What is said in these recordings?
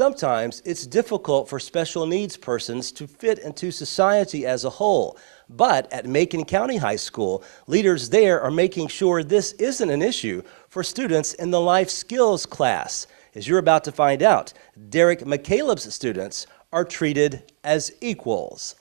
Sometimes it's difficult for special needs persons to fit into society as a whole. But at Macon County High School, leaders there are making sure this isn't an issue for students in the life skills class. As you're about to find out, Derek McCaleb's students are treated as equals.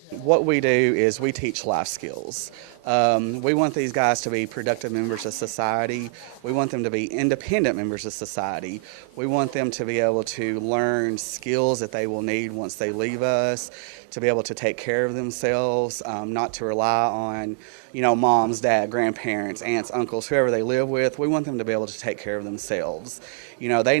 What we do is we teach life skills. We want these guys to be productive members of society. We want them to be independent members of society. We want them to be able to learn skills that they will need once they leave us, to be able to take care of themselves, not to rely on, moms, dad, grandparents, aunts, uncles, whoever they live with. We want them to be able to take care of themselves. They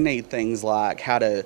need things like how to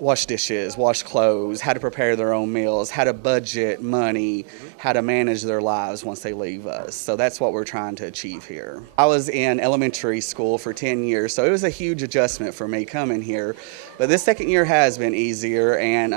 wash dishes, wash clothes, how to prepare their own meals, how to budget money, how to manage their lives once they leave us. So that's what we're trying to achieve here. I was in elementary school for 10 years, so it was a huge adjustment for me coming here. But this second year has been easier, and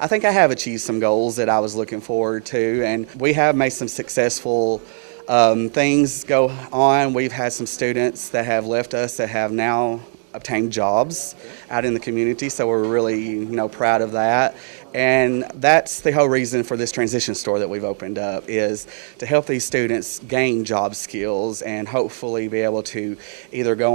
I think I have achieved some goals that I was looking forward to, and we have made some successful things go on. We've had some students that have left us that have now obtained jobs out in the community, so we're really proud of that. And that's the whole reason for this transition store that we've opened up, is to help these students gain job skills and hopefully be able to either go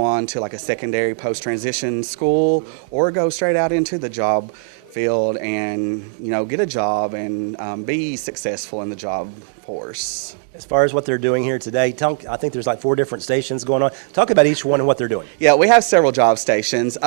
on to like a secondary post-transition school or go straight out into the job field and get a job and be successful in the job force. As far as what they're doing here today, I think there's like 4 different stations going on. Talk about each one and what they're doing. Yeah, we have several job stations.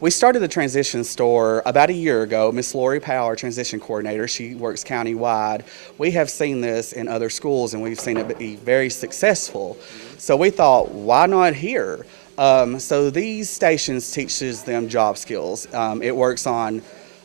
We started the transition store about a year ago. Miss Lori Powell, our transition coordinator, she works countywide. We have seen this in other schools and we've seen it be very successful. So we thought, why not here? So these stations teaches them job skills. It works on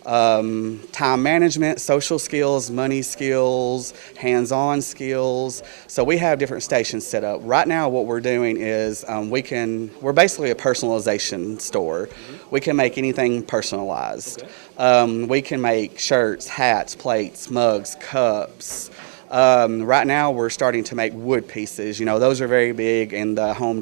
time management, social skills, money skills, hands-on skills. So we have different stations set up. Right now what we're doing is we're basically a personalization store. We can make anything personalized. We can make shirts, hats, plates, mugs, cups. Right now we're starting to make wood pieces. Those are very big in the home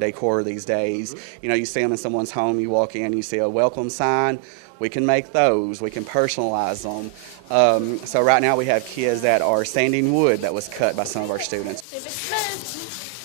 decor these days. You see them in someone's home, you walk in, you see a welcome sign. We can make those, we can personalize them. So right now we have kids that are sanding wood that was cut by some of our students.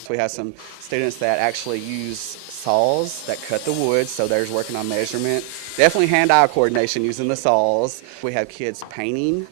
We have some students that actually use saws that cut the wood, so there's working on measurement. Definitely hand-eye coordination using the saws. We have kids painting,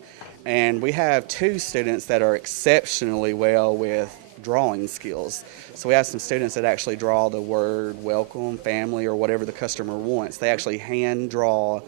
and we have 2 students that are exceptionally well with drawing skills. So we have some students that actually draw the word welcome, family, or whatever the customer wants. They actually hand draw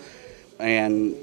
and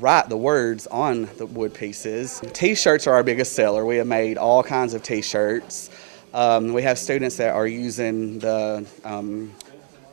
write the words on the wood pieces. T-shirts are our biggest seller. We have made all kinds of T-shirts. We have students that are using the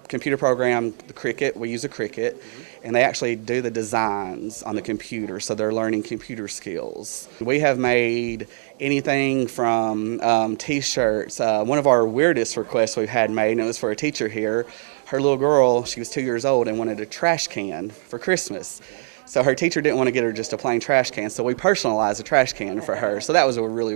computer program, the Cricut. We use a Cricut, and they actually do the designs on the computer, so they're learning computer skills. We have made anything from T-shirts. One of our weirdest requests we've had made, and it was for a teacher here. Her little girl, she was 2 years old and wanted a trash can for Christmas. So her teacher didn't want to get her just a plain trash can, so we personalized a trash can for her. So that was a really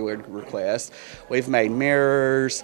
weird request. We've made mirrors.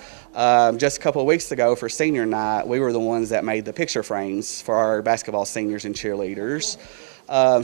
Just a couple of weeks ago for senior night, we were the ones that made the picture frames for our basketball seniors and cheerleaders.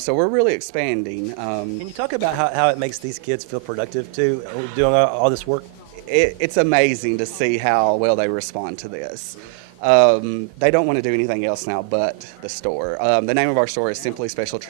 So we're really expanding. Can you talk about how it makes these kids feel productive too, doing all this work? It's amazing to see how well they respond to this. They don't want to do anything else now but the store. The name of our store is simply Special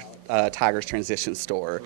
Tigers Transition Store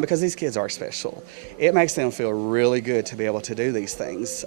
because these kids are special. It makes them feel really good to be able to do these things.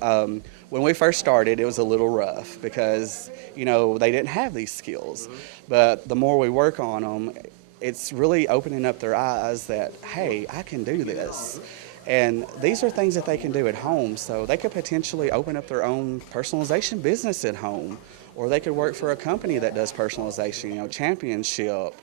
When we first started, it was a little rough because, they didn't have these skills. But the more we work on them, it's really opening up their eyes that, hey, I can do this. And these are things that they can do at home, so they could potentially open up their own personalization business at home, or they could work for a company that does personalization, Championship.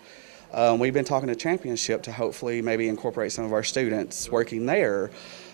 We've been talking to Championship to hopefully maybe incorporate some of our students working there.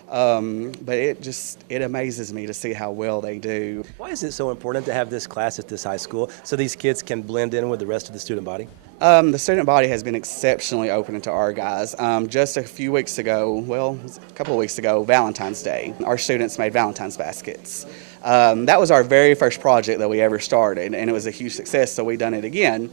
But it amazes me to see how well they do. Why is it so important to have this class at this high school so these kids can blend in with the rest of the student body? The student body has been exceptionally open to our guys. Just a few weeks ago, a couple of weeks ago, Valentine's Day, our students made Valentine's baskets. That was our very first project that we ever started, and it was a huge success, so we done it again.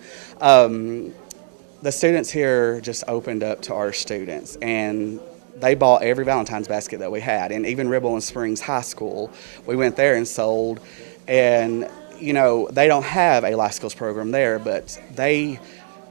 The students here just opened up to our students, and they bought every Valentine's basket that we had, and even Ribble Springs High School, we went there and sold. And you know, they don't have a life skills program there, but they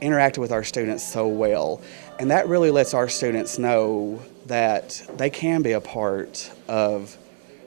interacted with our students so well, and that really lets our students know that they can be a part of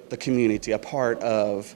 the community, a part of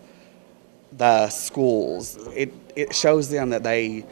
the schools. It shows them that they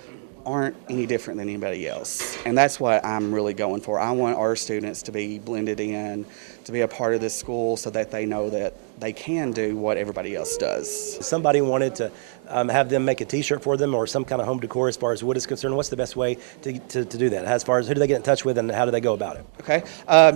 aren't any different than anybody else, and that's what I'm really going for. I want our students to be blended in, to be a part of this school, so that they know that they can do what everybody else does. If somebody wanted to have them make a t-shirt for them or some kind of home decor as far as wood is concerned, what's the best way to do that? As far as who do they get in touch with and how do they go about it? Okay,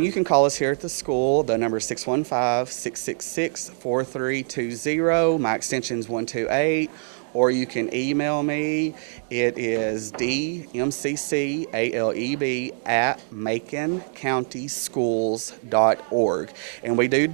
you can call us here at the school. The number is 615-666-4320. My extension is 128. Or you can email me. It is dmcc@maconcountyschools.org. And we do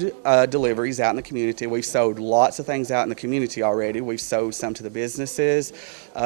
deliveries out in the community. We've sold lots of things out in the community already. We've sold some to the businesses.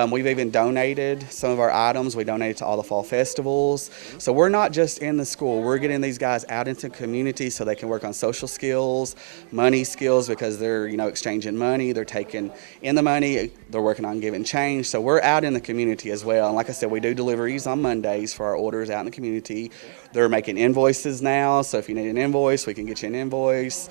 We've even donated some of our items. We donated to all the fall festivals. So we're not just in the school. We're getting these guys out into the community so they can work on social skills, money skills, because they're, you know, exchanging money. They're taking in the money. They're working on giving change. So we're out in the community as well. And like I said, we do deliveries on Mondays for our orders out in the community. They're making invoices now. So if you need an invoice, we can get you an invoice.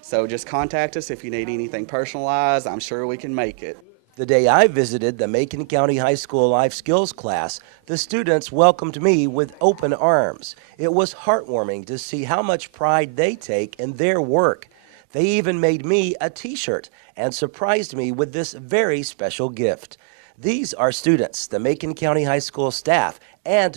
So just contact us if you need anything personalized. I'm sure we can make it. The day I visited the Macon County High School Life Skills class, the students welcomed me with open arms. It was heartwarming to see how much pride they take in their work. They even made me a t-shirt and surprised me with this very special gift. These are students the Macon County High School staff and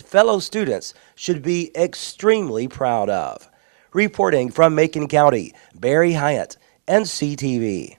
fellow students should be extremely proud of. Reporting from Macon County, Barry Hyatt, NCTV.